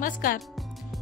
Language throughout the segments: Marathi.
नमस्कार,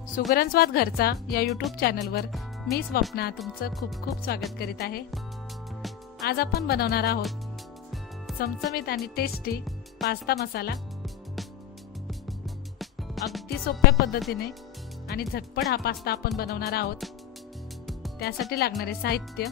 सुगरण स्वाद घरचा या यूट्यूब चॅनलवर मी स्वप्ना तुमचं खूप खूप स्वागत करीत आहे। आज आपण बनवणार आहोत चमचमीत आणि टेस्टी पास्ता मसाला। अगदी सोप्या पद्धतीने आणि झटपट हा पास्ता आपण बनवणार आहोत। त्यासाठी लागणारे साहित्य: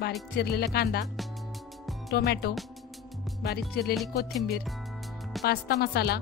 बारीक चिरलेला कांदा, टोमॅटो, बारीक चिरलेली कोथिंबीर, पास्ता मसाला,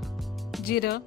जिरं,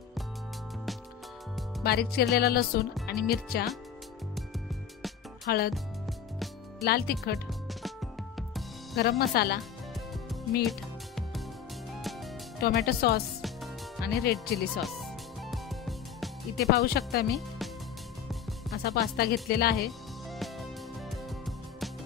बारीक चिरलेला लसूण आणि मिरच्या, हळद, लाल तिखट, गरम मसाला, मीठ, टोमॅटो सॉस आणि रेड चिली सॉस। इथे पाहू शकता मी असा पास्ता घेतलेला आहे।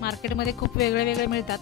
मार्केटमध्ये खूप वेगळे मिळतात,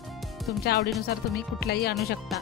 तुमच्या आवडीनुसार तुम्ही कुठलाही आणू शकता।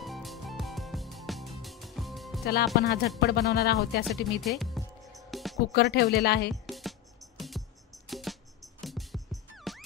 चला आपण हा झटपट बनवणार आहोत। त्यासाठी मी इथे कुकर ठेवलेला आहे।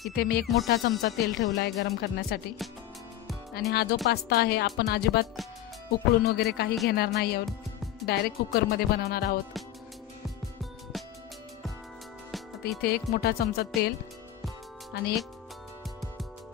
इथे मी एक मोठा चमचा तेल ठेवला आहे गरम करण्यासाठी। आणि हा जो पास्ता आहे आपण अजिबात उकळून वगैरे काही घेणार नाही आहोत, डायरेक्ट कुकर मध्ये बनवणार आहोत। आता इथे एक मोठा चमचा तेल आणि एक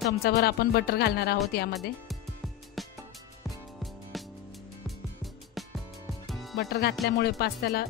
चमचाभर आपण बटर घालणार आहोत यामध्ये। बटर घातल्यामुळे पास्त्याला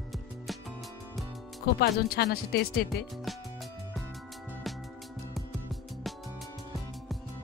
खूप अजून छान अशी टेस्ट येते।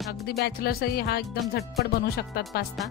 अगदी बॅचलर्सही हा एकदम झटपट बनवू शकतात पास्ता।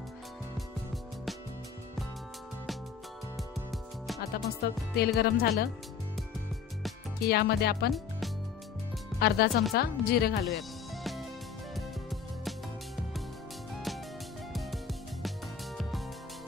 आता मस्त तेल गरम झालं की यामध्ये आपण अर्धा चमचा जिरे घालूयात।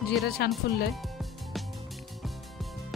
जिरं छान फुललंय।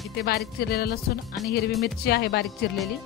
इथे बारीक चिरलेला लसूण आणि हिरवी मिरची आहे बारीक चिरलेली,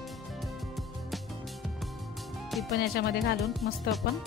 ती पण याच्यामध्ये घालून मस्त आपण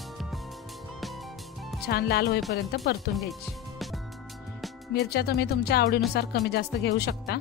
छान लाल होईपर्यंत परतून घ्यायची। मिरच्या तुम्ही तुमच्या आवडीनुसार कमी जास्त घेऊ शकता।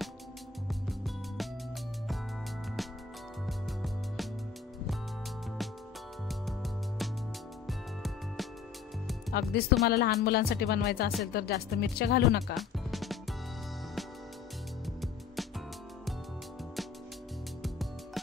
अगदीच तुम्हाला लहान मुलांसाठी बनवायचं असेल तर जास्त मिरच्या घालू नका।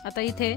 आता इथे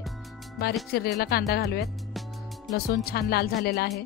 बारीक चिरलेला कांदा घालूयात। लसूण छान लाल झालेला आहे।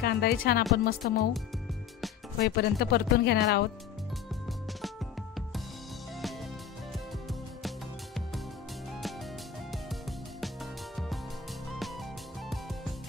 कांदाही छान आपण मस्त मऊ होईपर्यंत परतून घेणार आहोत।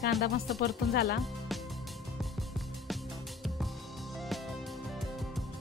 कांदा मस्त परतून झाला।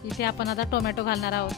इथे आपण आता टोमॅटो घालणार आहोत।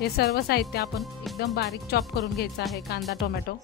हे सर्व साहित्य आपण एकदम बारीक चॉप करून घ्यायचं आहे, कांदा टोमॅटो,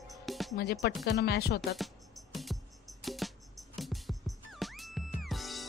म्हणजे पटकन मॅश होतात।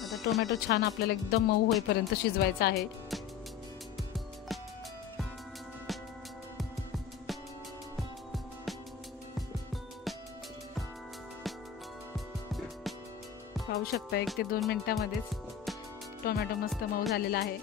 आता टोमॅटो छान आपल्याला एकदम मऊ होईपर्यंत शिजवायचा आहे। पाहू शकता 1 ते 2 मिनिटांमध्येच टोमॅटो मस्त मऊ झालेला आहे।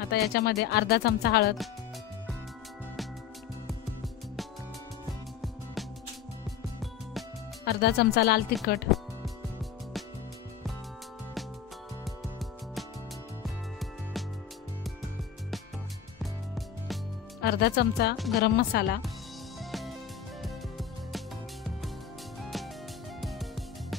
आता याच्यामध्ये अर्धा चमचा हळद, अर्धा चमचा लाल तिखट, अर्धा चमचा गरम मसाला,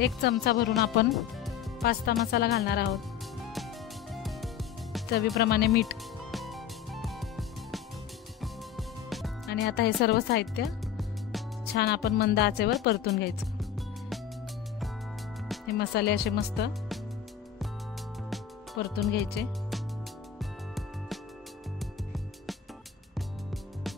एक चमचा भरून आपण पास्ता मसाला घालणार आहोत। चवीप्रमाणे मीठ। आणि आता हे सर्व साहित्य छान आपण मंद आचेवर परतून घ्यायचं। हे मसाले असे मस्त परतून घ्यायचे।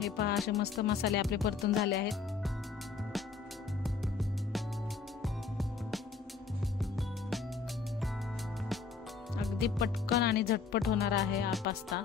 हे पहा असे मस्त मसाले आपले परतून झाले आहेत। अगदी पटकन आणि झटपट होणार आहे हा पास्ता।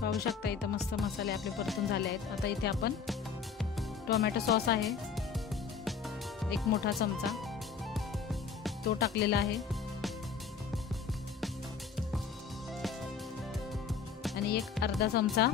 पाहू शकता इथं मस्त मसाले आपले परतून झाले आहेत। आता इथे आपण टोमॅटो सॉस आहे 1 मोठा चमचा तो टाकलेला आहे आणि 1 अर्धा चमचा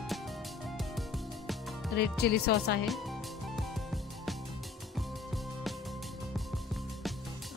रेड चिली सॉस आहे।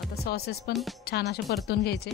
आता सॉसेस पण छान असे परतून घ्यायचे।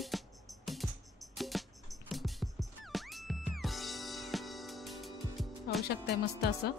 पाहू शकताय मस्त असं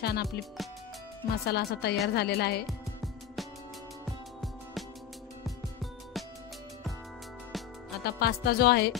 छान आपली मसाला असा तयार झालेला आहे। आता पास्ता जो आहे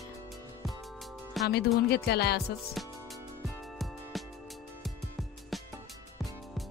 हा मी धुवून घेतलेला आहे। असंच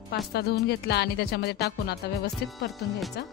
पास्ता धुवून घेतला आणि त्याच्यामध्ये टाकून आता व्यवस्थित परतून घ्यायचा।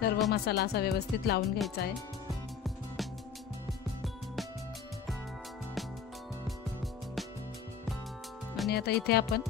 सर्व मसाला असा व्यवस्थित लावून घ्यायचा आहे। आणि आता इथे आपण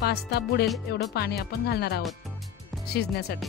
पास्ता बुडेल एवढं पाणी आपण घालणार आहोत शिजण्यासाठी।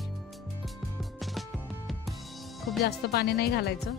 खूप जास्त पाणी नाही घालायचं।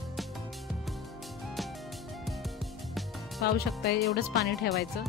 पाहू शकताय एवढंच पाणी ठेवायचं।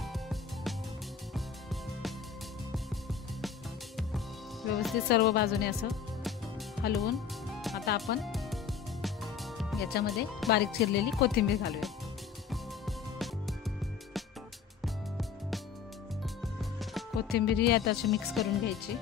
व्यवस्थित सर्व बाजूने असं हलवून आता आपण याच्यामध्ये बारीक चिरलेली कोथिंबीर घालूया। कोथिंबीर ही आता अशी मिक्स करून घ्यायची।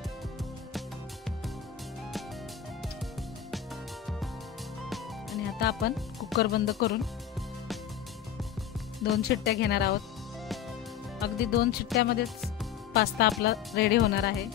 आणि आता आपण कुकर बंद करून 2 शिट्ट्या घेणार आहोत। अगदी 2 शिट्ट्यामध्येच पास्ता आपला रेडी होणार आहे।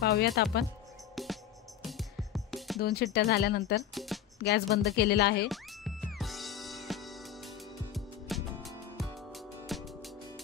पाहूयात आपण 2 शिट्ट्या झाल्यानंतर गॅस बंद केलेला आहे।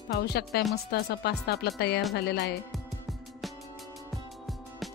पाहू शकताय मस्त असा पास्ता आपला तयार झालेला आहे।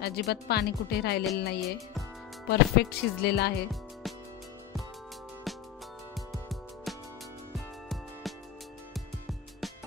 अजिबात पाणी कुठे राहिलेलं नाहीये, परफेक्ट शिजलेला आहे।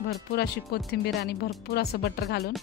भरपूर अशी कोथिंबीर आणि भरपूर असं बटर घालून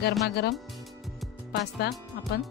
गरमागरम पास्ता आपण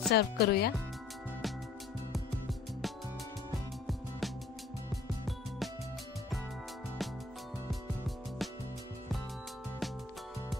सर्व करूया।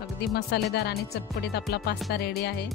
अगदी मसालेदार आणि चटपटीत आपला पास्ता रेडी आहे।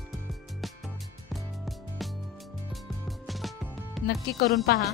नक्की करून पहा।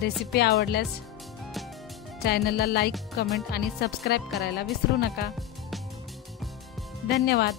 रेसिपी आवडल्यास चॅनलला लाईक, कमेंट आणि सबस्क्राईब करायला विसरू नका। धन्यवाद।